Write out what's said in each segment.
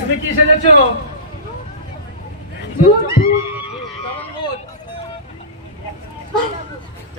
তুমি কি সেজেছো?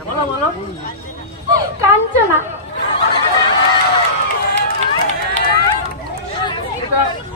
বলো বলো। কাঞ্চনা।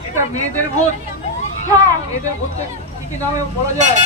এটা মেয়েদের ভূত। হ্যাঁ। মেয়েদের ভূতকে কি কি নামে বলা যায়?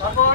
তারপর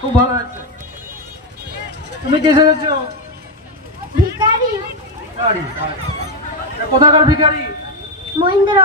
খুব ভালো আছে। তুমি কি সেজেছো? ভিখারি। ভিখারি। কোথাকার ভিখারি? মহেন্দ্র।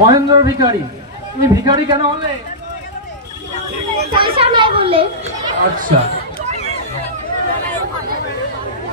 মহেন্দ্রর ভিখারি। তুমি ভিখারি কেন হলে? পয়সা নাই বলে। আচ্ছা,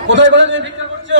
কোথায় কোথায় তুমি ভিক্ষা করছো?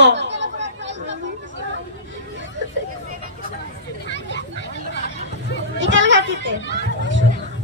ইটালঘাটিতে।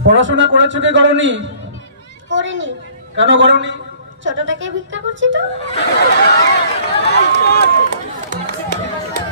পড়াশোনা করেছো কি করনি? করিনি। কেন করনি? ছোট থেকে ভিক্ষা করছি তো।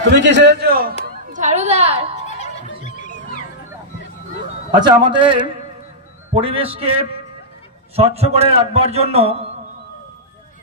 তুমি কি সেজেছো? ঝাড়ুদার। আচ্ছা, আমাদের পরিবেশকে স্বচ্ছ করে রাখবার জন্য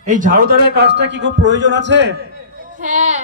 এই ঝাড়ুদারের কাজটা কি খুব প্রয়োজন আছে? হ্যাঁ।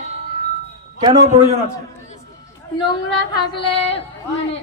কেন প্রয়োজন আছে? নোংরা থাকলে মানে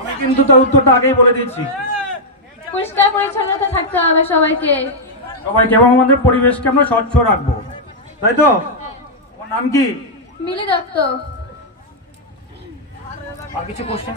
আমি কিন্তু তার উত্তরটা আগেই বলে দিচ্ছি। পরিষ্কার পরিচ্ছন্নতা থাকতে হবে সবাইকে। সবাইকে, এবং আমাদের পরিবেশকে আমরা স্বচ্ছ রাখবো, তাই তো? আমার নাম কি? মিলি দত্ত। আর কিছু কোশ্চেন?